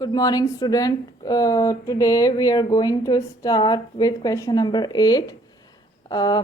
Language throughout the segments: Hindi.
Good morning, student. Today we are going to start with question number 8.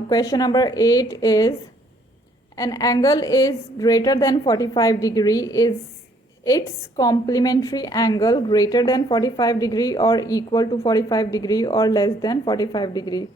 Question number 8 is an angle is greater than 45 degree. Is its complementary angle greater than 45 degree or equal to 45 degree or less than 45 degree?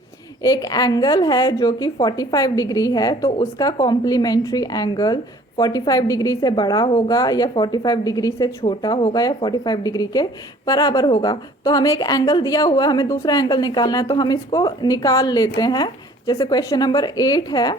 एक एंगल है जो कि 45 डिग्री है, तो उसका कॉम्प्लीमेंट्री एंगल 45 डिग्री से बड़ा होगा या 45 डिग्री से छोटा होगा या 45 डिग्री के बराबर होगा। तो हमें एक एंगल दिया हुआ है, हमें दूसरा एंगल निकालना है, तो हम इसको निकाल लेते हैं। जैसे क्वेश्चन नंबर 8 है,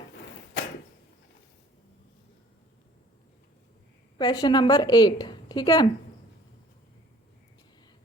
क्वेश्चन नंबर 8, ठीक है।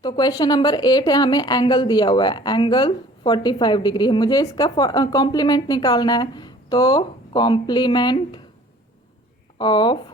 तो क्वेश्चन नंबर 8 है, हमें एंगल दिया हुआ है, एंगल 45 डिग्री है, मुझे इसका कॉम्प्लीमेंट निकालना है। तो कॉम्प्लीमेंट ऑफ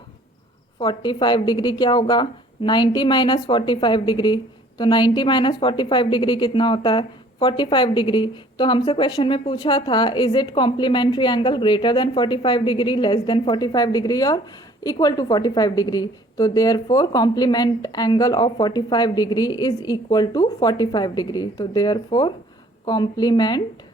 45 डिग्री क्या होगा? 90 माइनस 45 डिग्री। तो 90 माइनस 45 डिग्री कितना होता है? 45 डिग्री। तो हमसे क्वेश्चन में पूछा था is it complementary angle greater than 45 degree, less than 45 degree और इक्वल टू 45 डिग्री। तो therefore complement angle of 45 degree is equal to 45 degree. तो therefore complement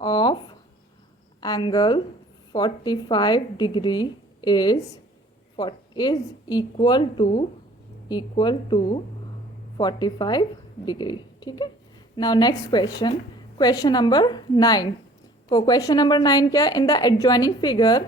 of angle 45 degree is equal to 45 degree, ठीक है। Now next question, question number 9। तो क्वेश्चन नंबर 9 क्या है? In the adjoining figure,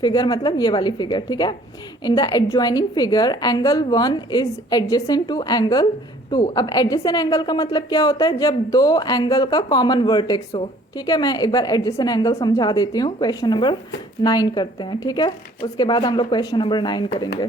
figure मतलब ये वाली फिगर, ठीक है। In the adjoining figure angle 1 is adjacent to angle 2। अब एडजेसेंट एंगल का मतलब क्या होता है? जब दो एंगल का कॉमन वर्टेक्स हो, ठीक है। मैं एक बार एडजेसेंट एंगल समझा देती हूँ। क्वेश्चन नंबर 9 करते हैं, ठीक है, उसके बाद हम लोग क्वेश्चन नंबर 9 करेंगे।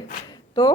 तो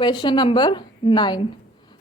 क्वेश्चन नंबर 9,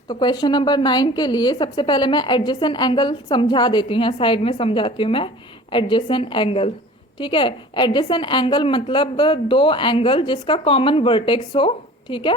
तो क्वेश्चन नंबर 9 के लिए सबसे पहले मैं एडजेसेंट एंगल समझा देती हूँ, साइड में समझाती हूँ मैं एडजेसेंट एंगल, ठीक है। एडजेसेंट एंगल मतलब दो एंगल जिसका कॉमन वर्टेक्स हो, ठीक है।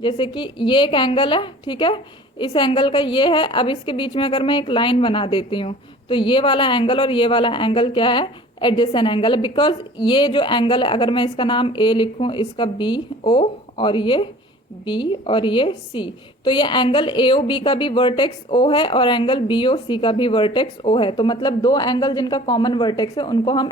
जैसे कि ये एक एंगल है, ठीक है, इस एंगल का ये है। अब इसके बीच में अगर मैं एक लाइन बना देती हूँ तो ये वाला एंगल और ये वाला एंगल क्या है? एडजेसेंट एंगल है। बिकॉज ये जो एंगल है, अगर मैं इसका नाम ए लिखूँ, इसका बी ओ और ये बी और ये सी, तो ये एंगल ए ओ बी का भी वर्टेक्स ओ है और एंगल बी ओ सी का भी वर्टेक्स ओ है। तो मतलब दो एंगल जिनका कॉमन वर्टेक्स है उनको हम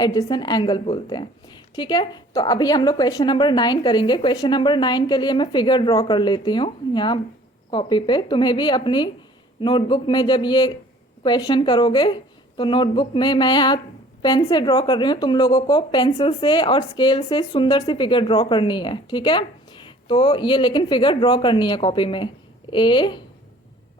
एडजेसेंट एंगल बोलते हैं, ठीक है। तो अभी हम लोग क्वेश्चन नंबर 9 करेंगे। क्वेश्चन नंबर 9 के लिए मैं फिगर ड्रॉ कर लेती हूँ यहाँ कॉपी पे। तुम्हें भी अपनी नोटबुक में जब ये क्वेश्चन करोगे तो नोटबुक में, मैं यहाँ पेन से ड्रॉ कर रही हूँ, तुम लोगों को पेंसिल से और स्केल से सुंदर सी फिगर ड्रॉ करनी है, ठीक है। तो ये लेकिन फिगर ड्रॉ करनी है कॉपी में। ए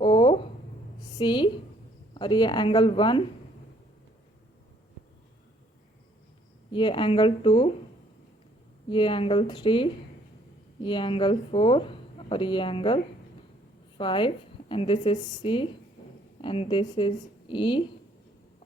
ओ सी और ये एंगल 1, ये एंगल 2, ये एंगल 3, ये एंगल 4 और ये angle 5 and this is C and this is E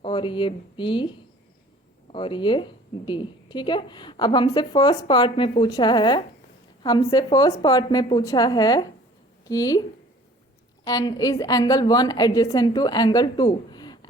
और ये बी और ये डी, ठीक है। अब हमसे फर्स्ट पार्ट में पूछा है कि is angle 1 adjacent to angle 2,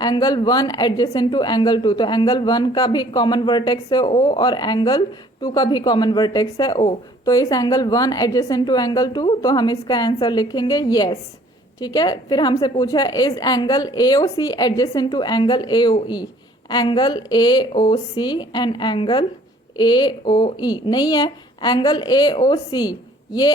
angle 1 adjacent to angle 2। तो एंगल 1 का भी कॉमन वर्टेक्स है ओ और एंगल 2 का भी कॉमन वर्टेक्स है ओ। तो इस एंगल 1 एडजेसेंट टू एंगल 2, तो हम इसका आंसर लिखेंगे येस, ठीक है। फिर हमसे पूछा है is angle A O C adjacent to angle A O E. Angle A O C and angle A O E नहीं है। एंगल ए ओ सी ये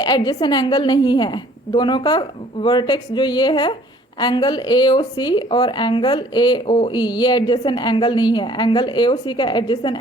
एडजेसेंट एंगल नहीं है, दोनों का वर्टेक्स जो ये है एंगल ए ओ सी और एंगल ए ओ ई, ये एडजेसेंट एंगल नहीं है। एंगल ए ओ सी का एडजेसेंट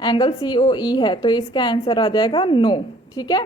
एंगल सी ओ ई है। तो इसका आंसर आ जाएगा नो, ठीक है।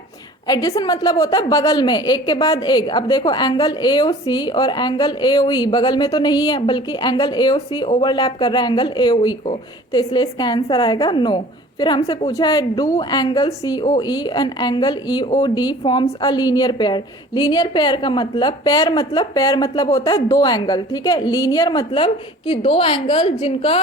एडजेसेंट मतलब होता है बगल में, एक के बाद एक। अब देखो एंगल ए ओ सी और एंगल ए ओ ई बगल में तो नहीं है, बल्कि angle A O C overlap कर रहा है एंगल ए ओ ई को, तो इसलिए इसका आंसर आएगा नो। फिर हमसे पूछा है do angle C O E and angle E O D forms a linear pair. Linear pair का मतलब, पेयर मतलब होता है दो एंगल, ठीक है। लीनियर मतलब कि दो एंगल जिनका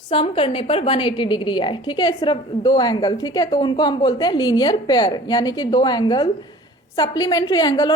सम करने पर 180 डिग्री आए, ठीक है, सिर्फ दो एंगल, ठीक है, तो उनको हम बोलते हैं लीनियर पेयर। यानी कि दो एंगल सप्लीमेंट्री एंगल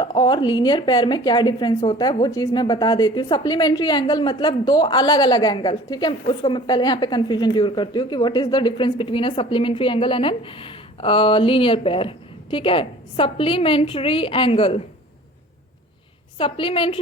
और लीनियर पेयर में क्या डिफरेंस होता है वो चीज़ मैं बता देती हूँ। सप्लीमेंट्री एंगल मतलब दो अलग अलग एंगल, ठीक है, उसको मैं पहले यहाँ पे कंफ्यूजन दूर करती हूँ कि what is the difference between a supplementary angle and an linear pair, ठीक है। सप्लीमेंट्री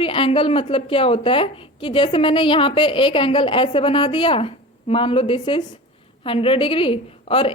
एंगल मतलब क्या होता है कि जैसे मैंने यहाँ पे एक एंगल ऐसे बना दिया, मान लो दिस इज 100 डिग्री, और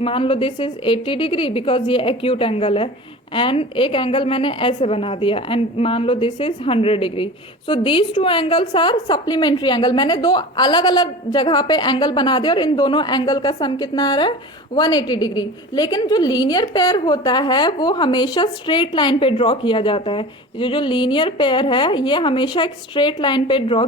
मान लो दिस इज 80 डिग्री बिकॉज ये एक्यूट एंगल है, एंड एक एंगल मैंने ऐसे बना दिया एंड मान लो this is 100 degree. So these two angles are supplementary angle. मैंने दो अलग अलग जगह पे एंगल बना दिया और इन दोनों एंगल का सम कितना आ रहा है, 180 डिग्री। लेकिन जो लीनियर पेयर होता है वो हमेशा स्ट्रेट लाइन पे ड्रॉ किया जाता है। जो लीनियर पेयर है ये हमेशा एक स्ट्रेट लाइन पे ड्रॉ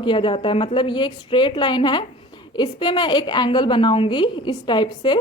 किया जाता है, मतलब ये एक स्ट्रेट लाइन है, इस पे मैं एक एंगल बनाऊंगी इस टाइप से,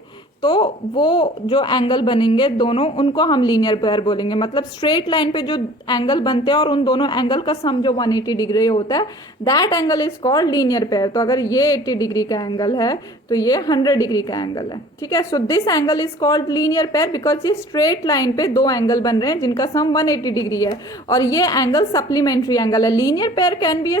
तो वो जो एंगल बनेंगे दोनों, उनको हम लीनियर पेयर बोलेंगे। मतलब स्ट्रेट लाइन पे जो एंगल बनते हैं और उन दोनों एंगल का सम जो 180 डिग्री होता है, that angle is called linear pair. तो अगर ये 80 डिग्री का एंगल है तो ये 100 डिग्री का एंगल है, ठीक है। So this angle is called linear pair because ये स्ट्रेट लाइन पे दो एंगल बन रहे हैं जिनका सम 180 डिग्री है, और ये एंगल सप्लीमेंट्री एंगल है। Linear pair can B A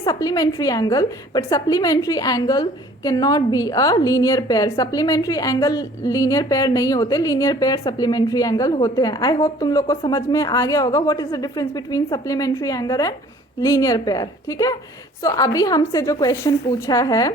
supplementary angle, but supplementary angle can not be a linear pair. Supplementary angle linear pair नहीं होते, लीनियर पेयर सप्लीमेंट्री एंगल होते हैं। आई होप तुम लोग को समझ में आ गया होगा what is the difference between supplementary angle and linear pair, ठीक है। सो अभी हमसे जो क्वेश्चन पूछा है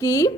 कि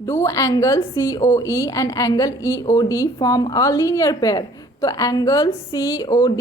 do angle COE and angle EOD form a linear pair. तो एंगल COD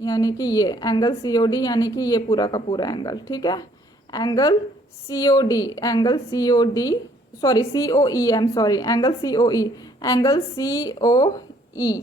यानी कि ये एंगल COD यानी कि ये पूरा का पूरा एंगल, ठीक है। एंगल COE एंगल COE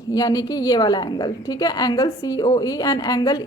यानी कि ये वाला एंगल, ठीक है। Angle COE and angle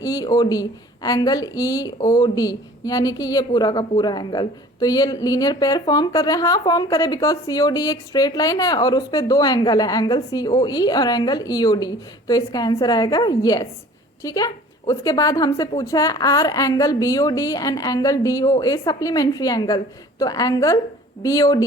EOD यानी कि ये पूरा का पूरा एंगल। तो ये लीनियर पेयर फॉर्म कर रहे हैं, हाँ फॉर्म करे, बिकॉज COD एक स्ट्रेट लाइन है और उस पर दो एंगल है, एंगल COE और एंगल EOD। तो इसका आंसर आएगा यस, ठीक है। उसके बाद हमसे पूछा है R angle BOD and angle DOA supplementary angle. तो एंगल BOD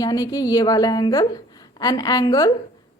यानी कि ये वाला एंगल, एंड एंगल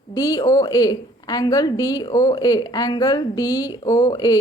DOA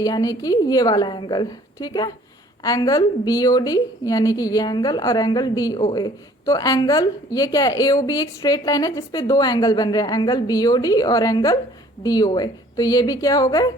यानी कि ये वाला एंगल, ठीक है। एंगल BOD यानी कि ये एंगल और एंगल DOA। तो एंगल ये क्या है, AOB एक स्ट्रेट लाइन है जिसपे दो एंगल बन रहे हैं, एंगल BOD और एंगल DOA। तो ये भी क्या हो गए,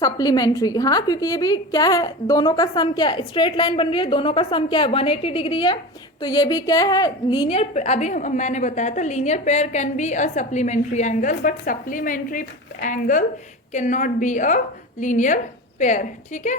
सप्लीमेंट्री, हाँ, क्योंकि ये भी क्या है, दोनों का सम क्या है, स्ट्रेट लाइन बन रही है, दोनों का सम क्या है, 180 डिग्री है। तो ये भी क्या है, लीनियर, अभी मैंने बताया था linear pair can be a supplementary angle, but supplementary angle can not be a linear pair, ठीक है।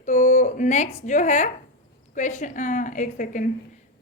तो नेक्स्ट जो है क्वेश्चन, एक सेकेंड,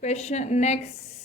क्वेश्चन नेक्स्ट,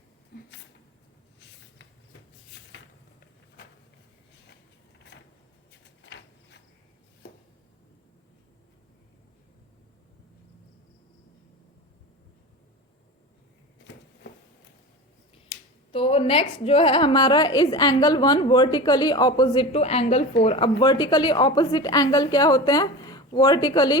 तो नेक्स्ट जो है हमारा is angle 1 vertically opposite to angle 4। अब वर्टिकली ऑपोजिट एंगल क्या होते हैं, वर्टिकली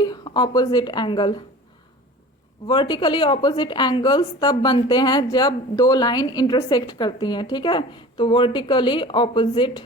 ऑपोजिट एंगल्स तब बनते हैं जब दो लाइन इंटरसेक्ट करती हैं, ठीक है। तो वर्टिकली ऑपोजिट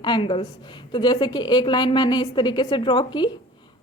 एंगल्स, तो जैसे कि एक लाइन मैंने इस तरीके से ड्रॉ की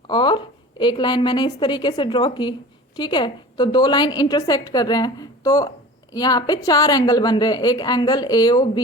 और एक लाइन मैंने इस तरीके से ड्रॉ की, ठीक है। तो दो लाइन इंटरसेक्ट कर रहे हैं, तो यहाँ पे चार एंगल बन रहे हैं, एक एंगल AOB,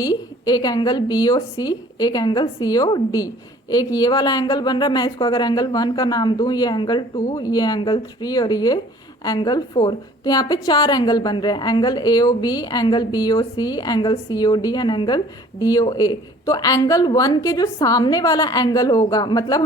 एक एंगल BOC, एक एंगल COD, एक ये वाला एंगल बन रहा है, मैं इसको अगर एंगल 1 का नाम दूं, ये एंगल 2, ये एंगल 3 और ये एंगल 4। तो यहाँ पे चार एंगल बन रहे हैं, angle AOB, angle BOC, angle COD and angle DOA। तो एंगल 1 के जो सामने वाला एंगल होगा, मतलब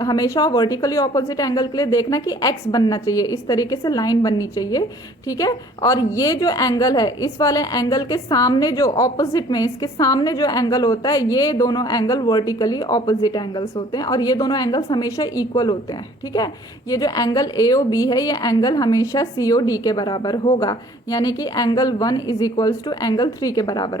हमेशा वर्टिकली ऑपोजिट एंगल के लिए देखना कि x बनना चाहिए, इस तरीके से लाइन बननी चाहिए, ठीक है। और ये जो एंगल है, इस वाले एंगल के सामने जो ऑपोजिट में, इसके सामने जो एंगल होता है, ये दोनों एंगल वर्टिकली ऑपोजिट एंगल्स होते हैं और ये दोनों एंगल्स हमेशा इक्वल होते हैं, ठीक है। ये जो एंगल AOB है, ये एंगल हमेशा COD के बराबर होगा, यानी कि angle 1 is equals to angle 3 के बराबर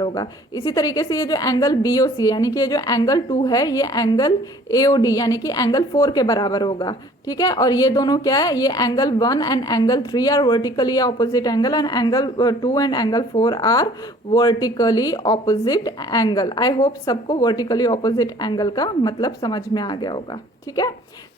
होगा। इसी तरीके से ये जो एंगल BOC यानी कि ये जो एंगल 2 है, ये एंगल AOD यानी कि एंगल 4 के बराबर होगा, ठीक है। और ये दोनों क्या है, ये angle 1 and angle 3 are vertically opposite angle and angle 2 and angle 4 are vertically opposite angle. I hope सबको वर्टिकली ऑपोजिट एंगल का मतलब समझ में आ गया होगा। ठीक है,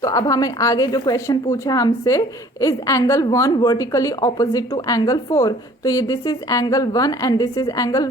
तो अब हमें आगे जो क्वेश्चन पूछा हमसे, is angle 1 vertically opposite to angle 4। तो ये this is angle 1 and this is angle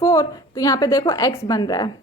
4। तो यहाँ पे देखो x बन रहा है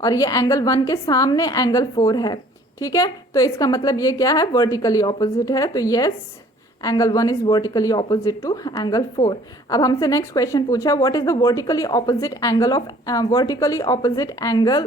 और ये एंगल 1 के सामने एंगल 4 है। ठीक है, तो इसका मतलब ये क्या है, वर्टिकली ऑपोजिट है। तो yes, angle 1 is vertically opposite to angle 4। अब हमसे नेक्स्ट क्वेश्चन पूछा, what is the vertically opposite angle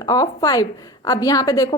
of 5। अब यहाँ पे देखो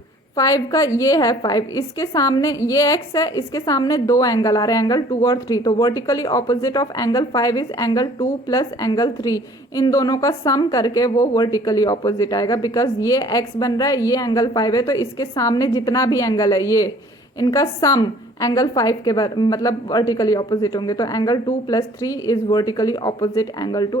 5 का ये है 5, इसके सामने ये x है, इसके सामने दो एंगल आ रहे हैं, एंगल 2 और 3। तो vertically opposite of angle 5 is angle 2 plus angle 3। इन दोनों का सम करके वो वर्टिकली ऑपोजिट आएगा, बिकॉज ये x बन रहा है, ये एंगल 5 है, तो इसके सामने जितना भी एंगल है ये इनका सम एंगल 5 के मतलब वर्टिकली ऑपोजिट होंगे। तो angle 2 plus 3 is vertically opposite angle to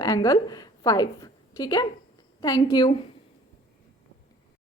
angle 5। ठीक है, थैंक यू।